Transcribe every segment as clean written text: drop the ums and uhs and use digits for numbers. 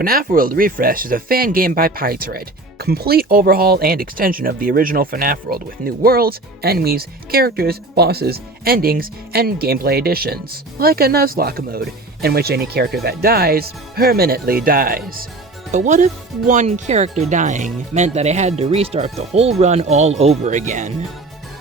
FNaF World Refreshed is a fan game by Pyturret. Complete overhaul and extension of the original FNaF World with new worlds, enemies, characters, bosses, endings, and gameplay additions. Like a Nuzlocke mode, in which any character that dies, permanently dies. But what if one character dying meant that I had to restart the whole run all over again?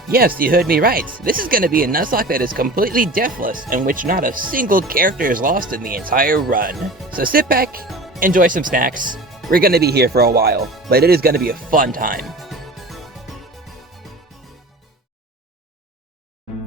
Yes, you heard me right. This is going to be a Nuzlocke that is completely deathless, in which not a single character is lost in the entire run. So sit back, enjoy some snacks. We're going to be here for a while, but it is going to be a fun time.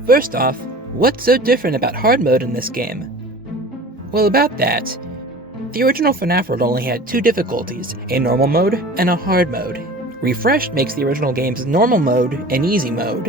First off, what's so different about hard mode in this game? Well, about that, the original FNaF World only had two difficulties, a normal mode and a hard mode. Refreshed makes the original game's normal mode an easy mode.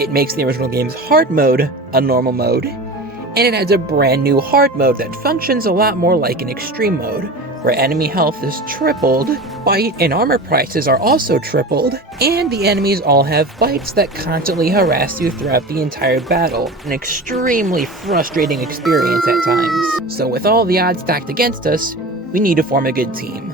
It makes the original game's hard mode a normal mode. And it adds a brand new hard mode that functions a lot more like an extreme mode, where enemy health is tripled, fight and armor prices are also tripled, and the enemies all have bites that constantly harass you throughout the entire battle. An extremely frustrating experience at times. So with all the odds stacked against us, we need to form a good team.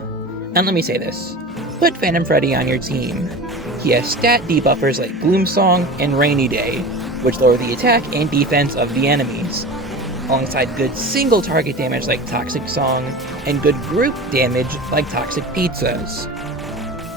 And let me say this. Put Phantom Freddy on your team. He has stat debuffers like Gloom Song and Rainy Day, which lower the attack and defense of the enemies, alongside good single target damage like Toxic Song, and good group damage like Toxic Pizzas.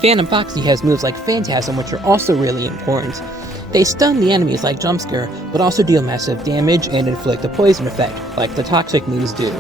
Phantom Foxy has moves like Phantasm, which are also really important. They stun the enemies like Jumpscare, but also deal massive damage and inflict a poison effect, like the Toxic moves do.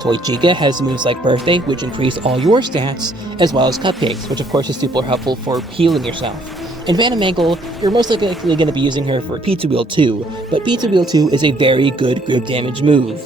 Toy Chica has moves like Birthday, which increase all your stats, as well as Cupcakes, which of course is super helpful for healing yourself. In Phantom Angle, you're most likely going to be using her for Pizza Wheel 2, but Pizza Wheel 2 is a very good group damage move.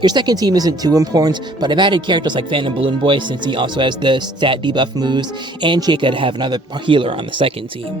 Your second team isn't too important, but I've added characters like Phantom Balloon Boy since he also has the stat debuff moves, and Chica to have another healer on the second team.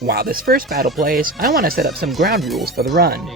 While this first battle plays, I want to set up some ground rules for the run.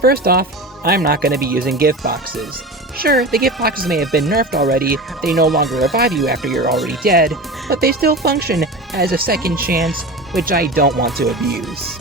First off, I'm not going to be using gift boxes. Sure, the gift boxes may have been nerfed already, they no longer revive you after you're already dead, but they still function as a second chance, which I don't want to abuse.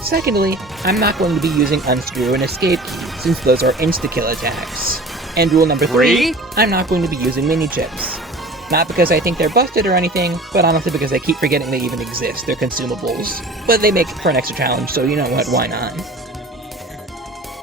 Secondly, I'm not going to be using Unscrew and Escape Key, since those are insta-kill attacks. And rule number 3, I'm not going to be using mini chips. Not because I think they're busted or anything, but honestly because I keep forgetting they even exist, they're consumables. But they make for an extra challenge, so you know what, why not?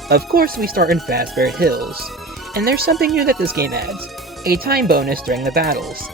Of course we start in Fazbear Hills, and there's something new that this game adds, a time bonus during the battles.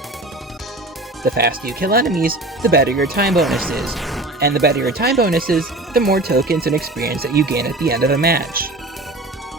The faster you kill enemies, the better your time bonus is, and the better your time bonus is, the more tokens and experience that you gain at the end of the match.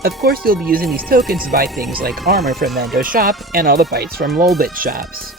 Of course you'll be using these tokens to buy things like armor from Mendo's shop and all the bites from Lolbit shops.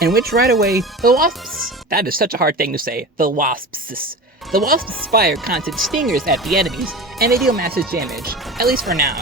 In which right away, the wasps, that is such a hard thing to say, the wasps. The wasps fire constant stingers at the enemies, and they deal massive damage, at least for now,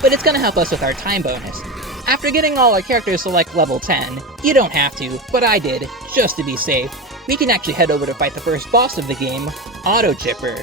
but it's gonna help us with our time bonus. After getting all our characters to like level 10, you don't have to, but I did, just to be safe. We can actually head over to fight the first boss of the game, Auto Chipper.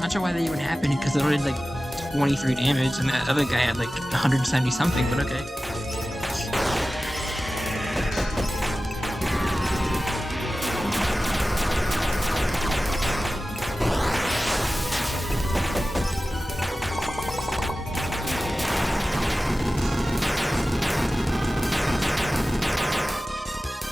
Not sure why that even happened, because it only did like 23 damage, and that other guy had like 170 something, but okay.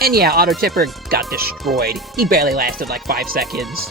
And yeah, Auto Chipper got destroyed. He barely lasted like 5 seconds.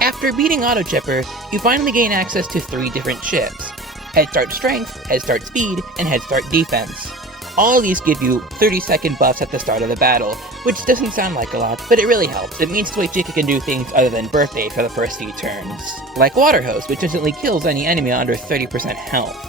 After beating Auto Chipper, you finally gain access to 3 different chips. Head Start Strength, Head Start Speed, and Head Start Defense. All of these give you 30-second buffs at the start of the battle, which doesn't sound like a lot, but it really helps. It means Toy Chica can do things other than Birthday for the first few turns. Like Water Hose, which instantly kills any enemy under 30% health.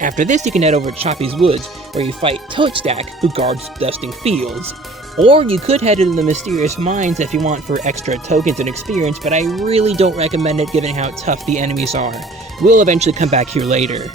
After this, you can head over to Choppy's Woods, where you fight Toadstack, who guards Dusting Fields. Or you could head into the Mysterious Mines if you want for extra tokens and experience, but I really don't recommend it given how tough the enemies are. We'll eventually come back here later.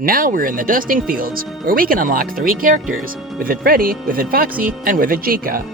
Now we're in the Dusting Fields, where we can unlock 3 characters, Withered Freddy, Withered Foxy, and Withered Chica.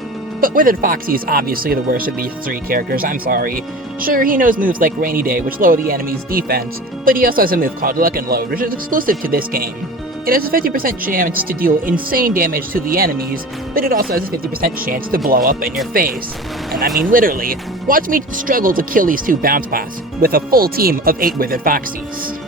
But Withered Foxy is obviously the worst of these three characters, I'm sorry. Sure, he knows moves like Rainy Day, which lower the enemy's defense, but he also has a move called Lock and Load, which is exclusive to this game. It has a 50% chance to deal insane damage to the enemies, but it also has a 50% chance to blow up in your face. And I mean literally, watch me struggle to kill these two bounce bots with a full team of 8 Withered Foxies.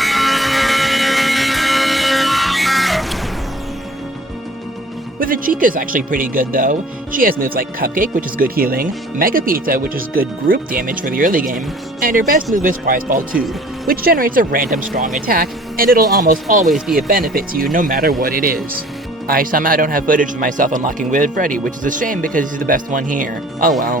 Chica's actually pretty good though. She has moves like Cupcake, which is good healing, Mega Pizza, which is good group damage for the early game, and her best move is Prize Ball 2, which generates a random strong attack, and it'll almost always be a benefit to you no matter what it is. I somehow don't have footage of myself unlocking Withered Freddy, which is a shame because he's the best one here. Oh well.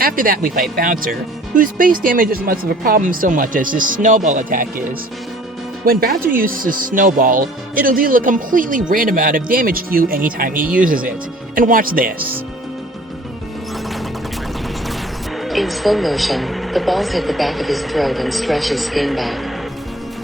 After that we fight Bouncer, whose base damage is much of a problem so much as his snowball attack is. When Bouncer uses Snowball, it'll deal a completely random amount of damage to you anytime he uses it. And watch this. In slow motion, the balls hit the back of his throat and stretch his skin back.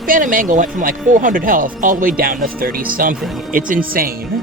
Phantom Angle went from like 400 health all the way down to 30-something. It's insane.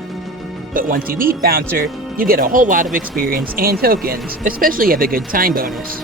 But once you beat Bouncer, you get a whole lot of experience and tokens, especially if you have a good time bonus.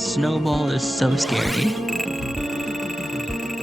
Snowball is so scary.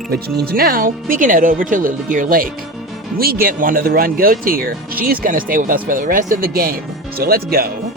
Which means now, we can head over to Lilygear Lake. We get one of the run goats here. She's gonna stay with us for the rest of the game, so let's go.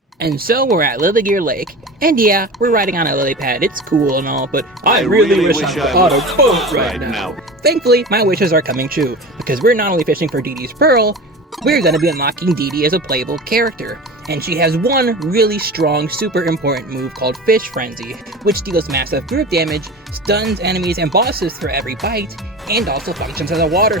And so we're at Lilygear Lake, and yeah, we're riding on a lily pad, it's cool and all, but I really wish I had a boat right now. Thankfully, my wishes are coming true, because we're not only fishing for Dee Dee's Pearl, we're going to be unlocking Dee Dee as a playable character, and she has one really strong, super important move called Fish Frenzy, which deals massive group damage, stuns enemies and bosses for every bite, and also functions as a water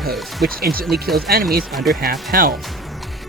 hose, which instantly kills enemies under half health.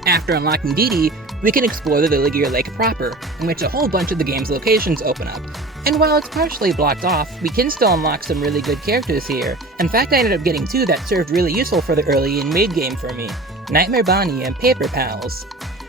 After unlocking Dee Dee, we can explore the Lilygear Lake proper, in which a whole bunch of the game's locations open up. And while it's partially blocked off, we can still unlock some really good characters here. In fact, I ended up getting 2 that served really useful for the early and mid game for me. Nightmare Bonnie and Paper Pals.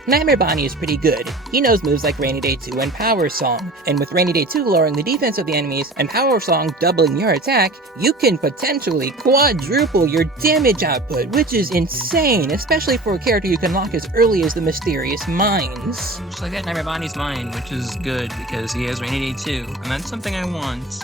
Nightmare Bonnie is pretty good. He knows moves like Rainy Day 2 and Power Song, and with Rainy Day 2 lowering the defense of the enemies and Power Song doubling your attack, you can potentially quadruple your damage output, which is insane, especially for a character you can lock as early as the Mysterious Mines. Just like that, Nightmare Bonnie's mine, which is good because he has Rainy Day 2, and that's something I want.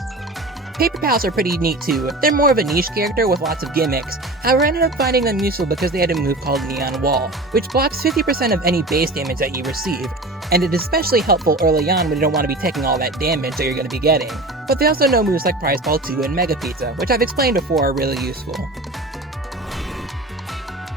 Paper Pals are pretty neat too. They're more of a niche character with lots of gimmicks. However, I ended up finding them useful because they had a move called Neon Wall, which blocks 50% of any base damage that you receive, and it is especially helpful early on when you don't want to be taking all that damage that you're going to be getting. But they also know moves like Prize Ball 2 and Mega Pizza, which I've explained before are really useful.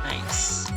Nice.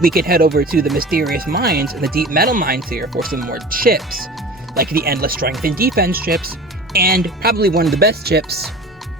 We could head over to the Mysterious Mines and the Deep Metal Mines here for some more chips, like the Endless Strength and Defense chips, and probably one of the best chips,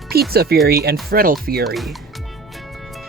Pizza Fury and Freddle Fury.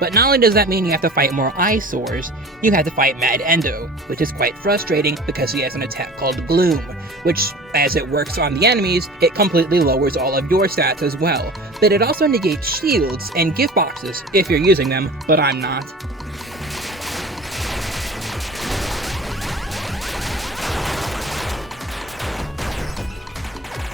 But not only does that mean you have to fight more eyesores, you have to fight Mad Endo, which is quite frustrating because he has an attack called Gloom, which, as it works on the enemies, it completely lowers all of your stats as well. But it also negates shields and gift boxes, if you're using them, but I'm not.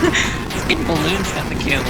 Let's get balloons at the kill.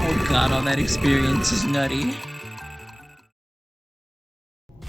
Oh god, all that experience is nutty.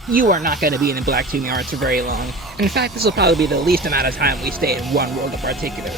You are not going to be in the Blacktomb Yard for very long. In fact, this will probably be the least amount of time we stay in one world in particular.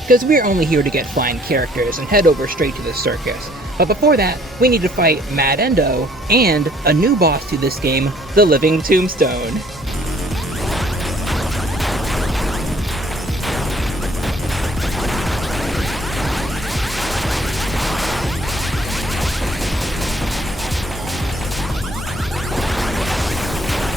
Because we're only here to get flying characters and head over straight to the circus. But before that, we need to fight Mad Endo and a new boss to this game, the Living Tombstone.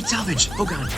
wait, salvage! Oh god.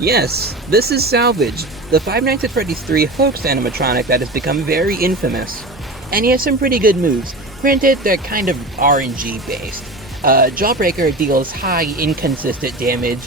Yes, this is Salvage, the Five Nights at Freddy's 3 hoax animatronic that has become very infamous. And he has some pretty good moves. Granted, they're kind of RNG based. Jawbreaker deals high, inconsistent damage,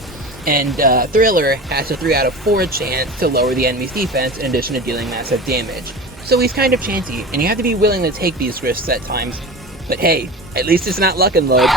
and Thriller has a 3 out of 4 chance to lower the enemy's defense in addition to dealing massive damage. So he's kind of chancy, and you have to be willing to take these risks at times. But hey, at least it's not Luck and Load.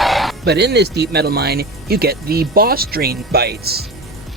But in this deep metal mine, you get the Boss Drain bites.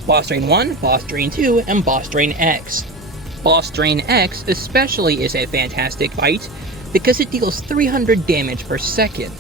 Boss Drain 1, Boss Drain 2, and Boss Drain X. Boss Drain X especially is a fantastic bite because it deals 300 damage per second.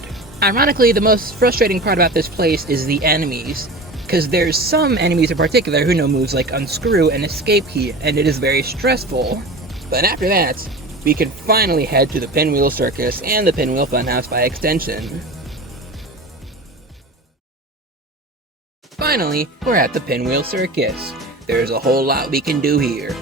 Ironically, the most frustrating part about this place is the enemies, because there's some enemies in particular who know moves like Unscrew and Escape Key, and it is very stressful. But after that, we can finally head to the Pinwheel Circus and the Pinwheel Funhouse by extension. Finally, we're at the Pinwheel Circus. There's a whole lot we can do here.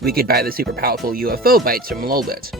We could buy the super powerful UFO bites from Lolbit.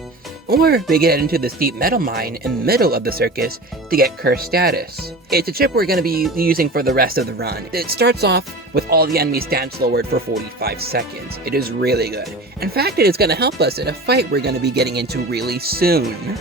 Or we could head into this deep metal mine in the middle of the circus to get Curse Status. It's a chip we're going to be using for the rest of the run. It starts off with all the enemies stats lowered for 45 seconds. It is really good. In fact, it is going to help us in a fight we're going to be getting into really soon.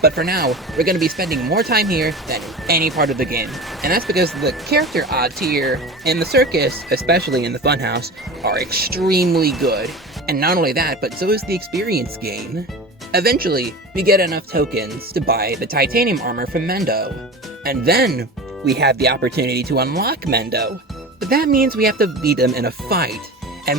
But for now, we're going to be spending more time here than any part of the game. And that's because the character odds here in the circus, especially in the funhouse, are extremely good. And not only that, but so is the experience gain. Eventually, we get enough tokens to buy the titanium armor from Mendo. And then, we have the opportunity to unlock Mendo. But that means we have to beat him in a fight. And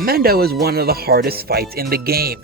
Mendo is one of the hardest fights in the game.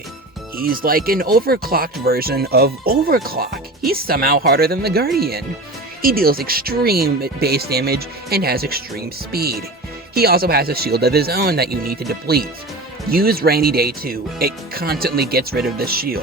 He's like an overclocked version of Overclock. He's somehow harder than the Guardian. He deals extreme base damage and has extreme speed. He also has a shield of his own that you need to deplete. Use Rainy Day 2. It constantly gets rid of this shield.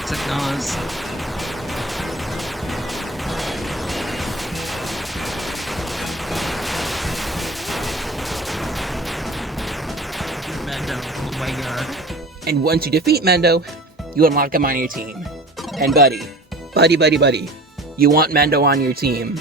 It's a cause. Mendo, oh my god. And once you defeat Mendo, you unlock him on your team. And buddy, you want Mendo on your team.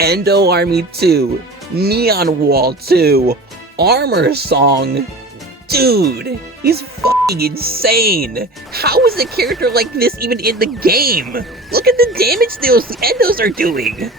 Endo Army 2, Neon Wall 2, Armor Song. Dude, he's fucking insane. How is a character like this even in the game? Look at the damage those Endos are doing.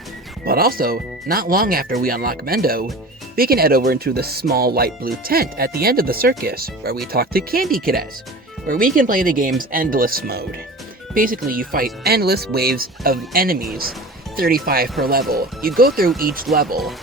But also, not long after we unlock Mendo, we can head over into the small light blue tent at the end of the circus, where we talk to Candy Cadet, where we can play the game's endless mode. Basically, you fight endless waves of enemies, 35 per level. You go through each level,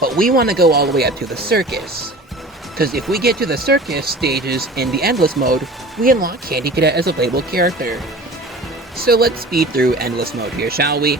but we want to go all the way up to the circus. Because if we get to the circus stages in the endless mode, we unlock Candy Cadet as a playable character. So let's speed through endless mode here, shall we? I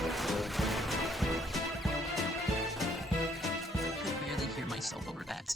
could barely hear myself over that.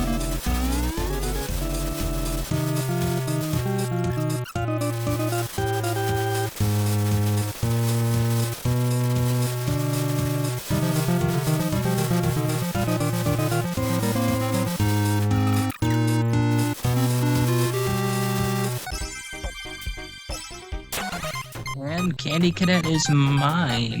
And Candy Cadet is mine.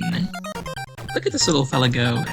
Look at this little fella go.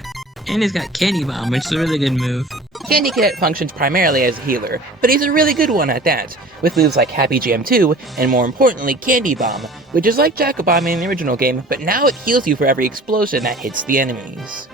And he's got Candy Bomb, which is a really good move. Candy Cadet functions primarily as a healer, but he's a really good one at that, with moves like Happy Jam 2, and more importantly, Candy Bomb, which is like Jack Bomb in the original game, but now it heals you for every explosion that hits the enemies.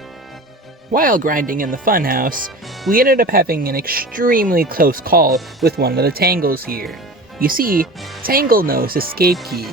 While grinding in the funhouse, we ended up having an extremely close call with one of the Tangles here. You see, Tangle knows Escape Key,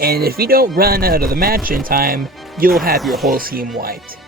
and if you don't run out of the match in time, you'll have your whole team wiped.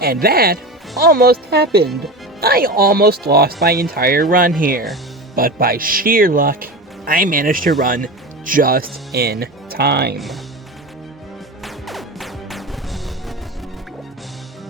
And that almost happened. I almost lost my entire run here, but by sheer luck, I managed to run just in time.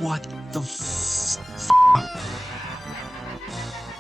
What the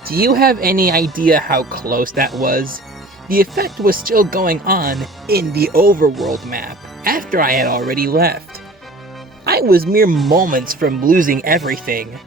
Do you have any idea how close that was? The effect was still going on in the overworld map after I had already left. I was mere moments from losing everything.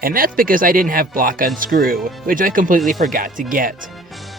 And that's because I didn't have Block Unscrew, which I completely forgot to get.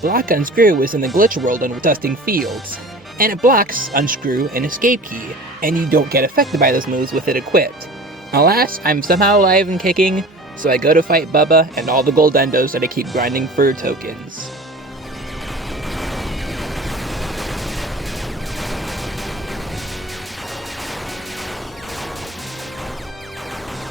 Block Unscrew is in the glitch world in Dusting Fields, and it blocks Unscrew and Escape Key, and you don't get affected by those moves with it equipped. Alas, I'm somehow alive and kicking, so I go to fight Bubba and all the gold endos that I keep grinding for tokens.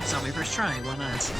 It's not my first try, why not?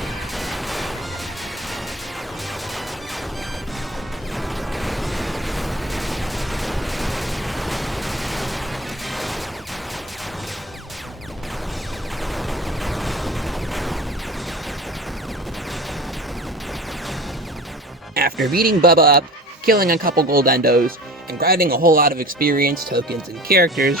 After beating Bubba up, killing a couple gold endos, and grinding a whole lot of experience, tokens, and characters,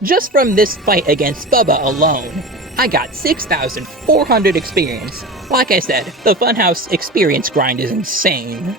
just from this fight against Bubba alone, I got 6,400 experience. Like I said, the Funhouse experience grind is insane.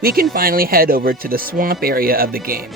We can finally head over to the swamp area of the game.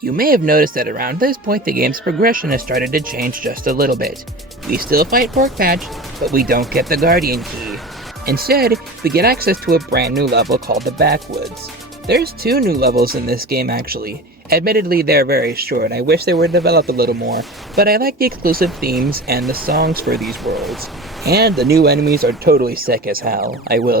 You may have noticed that around this point the game's progression has started to change just a little bit. We still fight Pork Patch, but we don't get the Guardian Key. Instead, we get access to a brand new level called the Backwoods. There's 2 new levels in this game actually. Admittedly, they're very short, I wish they were developed a little more, but I like the exclusive themes and the songs for these worlds. And the new enemies are totally sick as hell, I will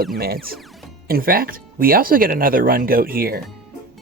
admit. In fact, we also get another run goat here,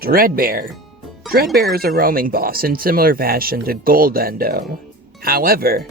Dreadbear. Dreadbear is a roaming boss in similar fashion to Goldendo. However,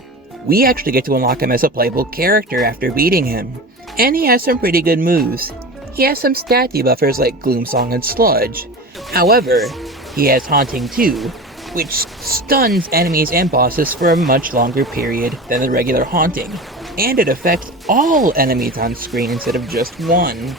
we actually get to unlock him as a playable character after beating him, and he has some pretty good moves. He has some stat debuffers like Gloomsong and Sludge. However, he has Haunting too, which stuns enemies and bosses for a much longer period than the regular Haunting, and it affects all enemies on screen instead of just one.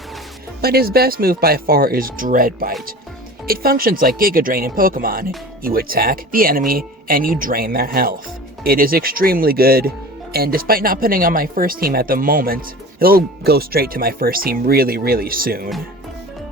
But his best move by far is Dread Bite. It functions like Giga Drain in Pokemon. You attack the enemy and you drain their health. It is extremely good, and despite not putting on my first team at the moment, he'll go straight to my first team really soon.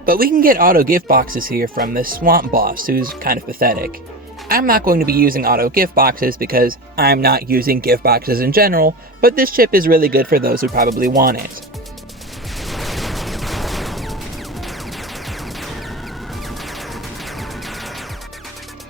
But we can get auto gift boxes here from this swamp boss who's kind of pathetic. I'm not going to be using auto gift boxes because I'm not using gift boxes in general, but this chip is really good for those who probably want it.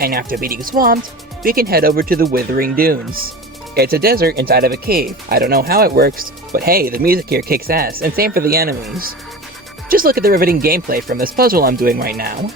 And after beating Swamped, we can head over to the Withering Dunes. It's a desert inside of a cave. I don't know how it works, but hey, the music here kicks ass, and same for the enemies. Just look at the riveting gameplay from this puzzle I'm doing right now.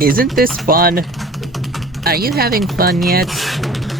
Isn't this fun? Are you having fun yet?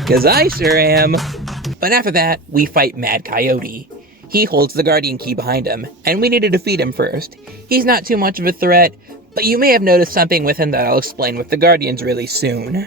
'Cause I sure am. But after that, we fight Mad Coyote. He holds the Guardian Key behind him, and we need to defeat him first. He's not too much of a threat, but you may have noticed something with him that I'll explain with the Guardians really soon.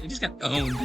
They just got owned.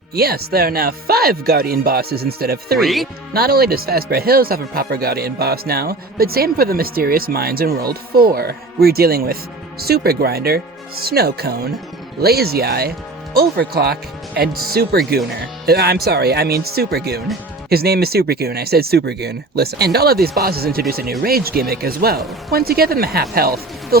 Yes, there are now 5 Guardian bosses instead of 3. Not only does Fazbear Hills have a proper Guardian boss now, but same for the mysterious mines in World 4. We're dealing with Super Grinder, Snow Cone, Lazy Eye, Overclock, and Super Gooner. I'm sorry, I mean Super Goon. His name is Super Goon, I said Super Goon. Listen. And all of these bosses introduce a new rage gimmick as well. Once you get them to half health, they'll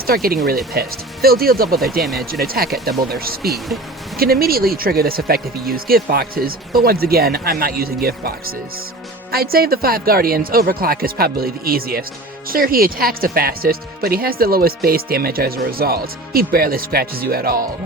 start getting really pissed. They'll deal double their damage and attack at double their speed. You can immediately trigger this effect if you use gift boxes, but once again, I'm not using gift boxes. I'd say of the 5 Guardians, Overclock is probably the easiest. Sure, he attacks the fastest, but he has the lowest base damage as a result. He barely scratches you at all.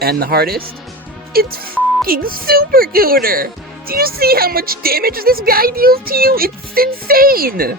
And the hardest? It's f***ing Super Gooner! Do you see how much damage this guy deals to you? It's insane!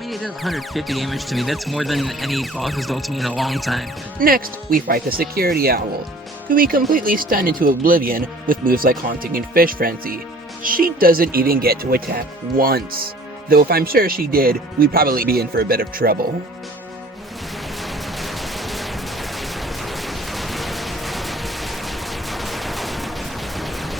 He does 150 damage to me. That's more than any boss has dealt to me in a long time. Next, we fight the Security Owl, who we completely stun into oblivion with moves like Haunting and Fish Frenzy. She doesn't even get to attack once. Though if I'm sure she did, we'd probably be in for a bit of trouble.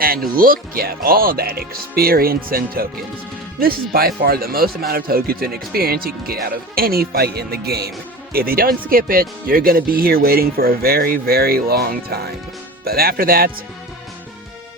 And look at all that experience and tokens. This is by far the most amount of tokens and experience you can get out of any fight in the game. If you don't skip it, you're gonna be here waiting for a very, very long time. But after that,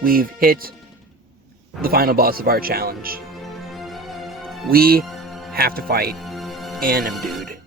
we've hit the final boss of our challenge. We have to fight Animdude.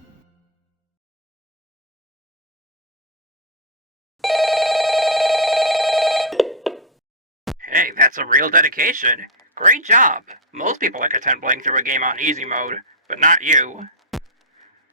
Hey, that's a real dedication. Great job. Most people are content playing through a game on easy mode, but not you.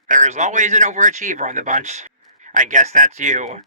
There is always an overachiever on the bunch. I guess that's you.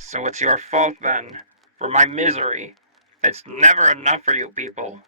So it's your fault then, for my misery. It's never enough for you people.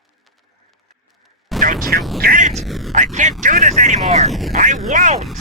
Don't you get it? I can't do this anymore! I won't!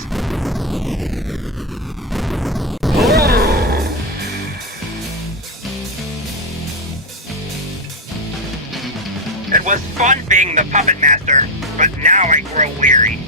It was fun being the puppet master, but now I grow weary.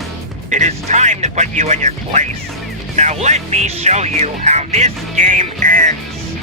It is time to put you in your place. Now let me show you how this game ends.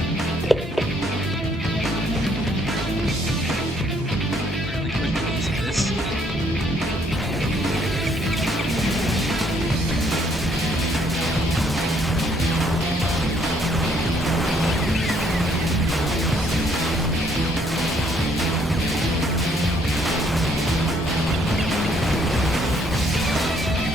Really quick to see this.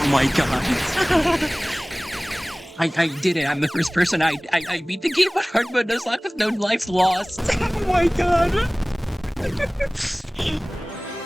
Oh my god. I did it. I'm the first person. I beat the game on hard mode Nuzlocke with no lives lost. Oh my god.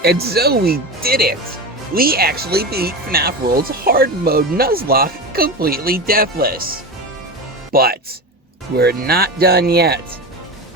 And so we did it! We actually beat FNaF World's hard mode Nuzlocke completely deathless. But we're not done yet.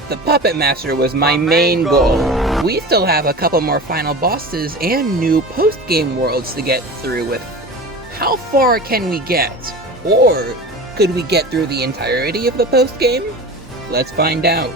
The Puppet Master was my main goal. We still have a couple more final bosses and new post-game worlds to get through with. How far can we get? Or could we get through the entirety of the post-game? Let's find out.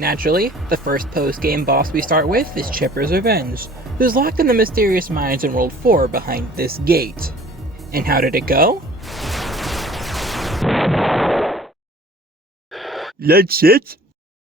Naturally, the first post-game boss we start with is Chipper's Revenge, who's locked in the mysterious mines in World 4 behind this gate. And how did it go? That's it?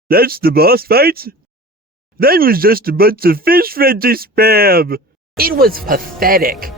That's the boss fight? That was just a bunch of fish frenzy spam! It was pathetic.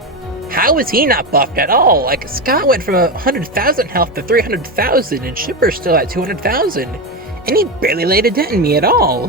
How is he not buffed at all? Like, Scott went from 100,000 health to 300,000 and Chipper's still at 200,000. And he barely laid a dent in me at all.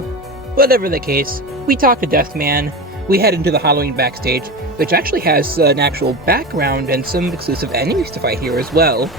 Whatever the case, we talk to Deathman, we head into the Halloween backstage, which actually has an actual background and some exclusive enemies to fight here as well.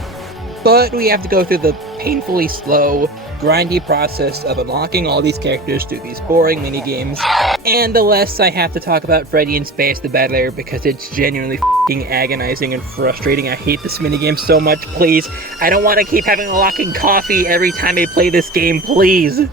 But we have to go through the painfully slow, grindy process of unlocking all these characters through these boring minigames. And the less I have to talk about Freddy in space, the better, because it's genuinely f***ing agonizing and frustrating. I hate this minigame so much, please. I don't want to keep having unlocking coffee every time I play this game, please.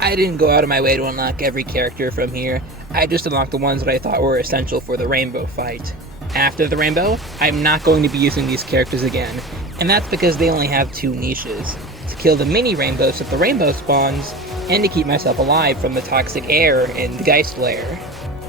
I didn't go out of my way to unlock every character from here. I just unlocked the ones that I thought were essential for the rainbow fight. After the rainbow, I'm not going to be using these characters again, and that's because they only have 2 niches. To kill the mini rainbows if the rainbow spawns, and to keep myself alive from the toxic air in the Geist Lair.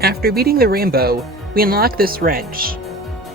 After beating the rainbow, we unlock this wrench.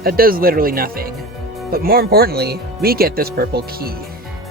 That does literally nothing. But more importantly, we get this purple key.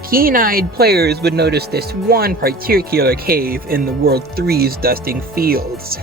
Keen-eyed players would notice this one particular cave in the World 3's dusting fields.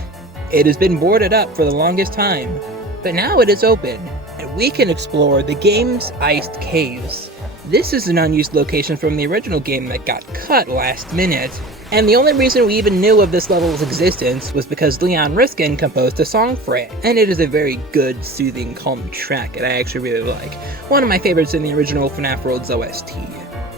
It has been boarded up for the longest time, but now it is open, and we can explore the game's iced caves. This is an unused location from the original game that got cut last minute, and the only reason we even knew of this level's existence was because Leon Riskin composed a song for it, and it is a very good, soothing, calm track that I actually really like. One of my favorites in the original FNaF World's OST.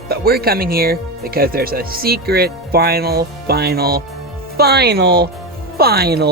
But we're coming here because there's a secret final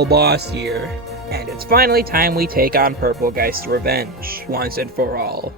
boss here. And it's finally time we take on Purple Geist's revenge, once and for all.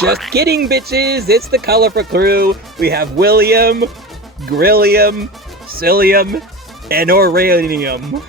Just kidding, bitches! It's the colorful crew! We have William, Grillium, Cillium, and Oranium.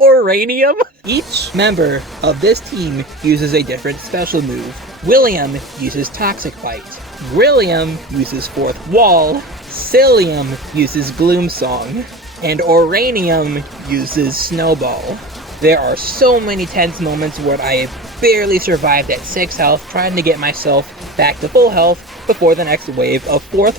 Oranium? Each member of this team uses a different special move. William uses Toxic Bite, Grillium uses Fourth Wall, Cillium uses Gloom Song, and Oranium uses Snowball. There are so many tense moments where I have barely survived at 6 health trying to get myself back to full health before the next wave of Fourth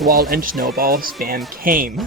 Wall and Snowball spam came.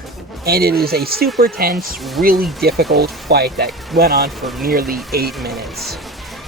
And it is a super tense, really difficult fight that went on for nearly 8 minutes.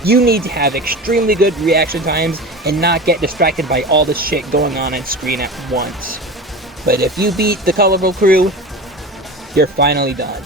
You need to have extremely good reaction times and not get distracted by all the shit going on screen at once. But if you beat the colorful crew, you're finally done.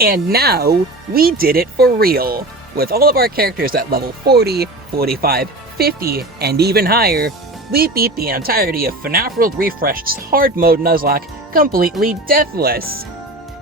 And now, we did it for real! With all of our characters at level 40, 45, 50, and even higher, we beat the entirety of FNaF World Refreshed's hard mode Nuzlocke completely deathless!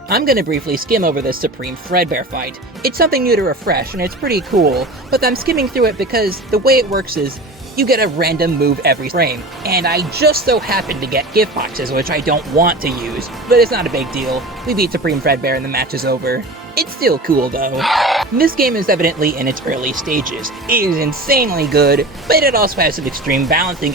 I'm gonna briefly skim over this Supreme Fredbear fight. It's something new to refresh, and it's pretty cool, but I'm skimming through it because the way it works is, you get a random move every frame, and I just so happen to get gift boxes, which I don't want to use, but it's not a big deal. We beat Supreme Fredbear and the match is over. It's still cool though. This game is evidently in its early stages. It is insanely good, but it also has some extreme balancing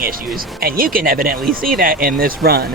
issues, and you can evidently see that in this run.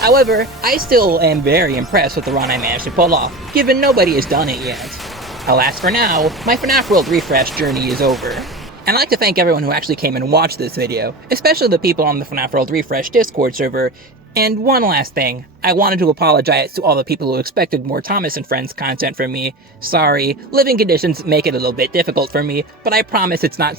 However, I still am very impressed with the run I managed to pull off, given nobody has done it yet. Alas for now, my FNaF World Refreshed journey is over. I'd like to thank everyone who actually came and watched this video, especially the people on the FNaF World Refreshed Discord server. And one last thing, I wanted to apologize to all the people who expected more Thomas and Friends content from me. Sorry, living conditions make it a little bit difficult for me, but I promise it's not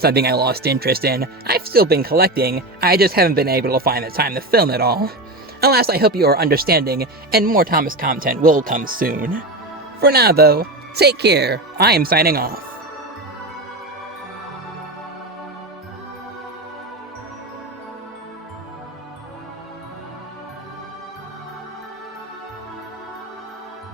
something I lost interest in. I've still been collecting, I just haven't been able to find the time to film it all. Alas, I hope you are understanding, and more Thomas content will come soon. For now though, take care, I am signing off.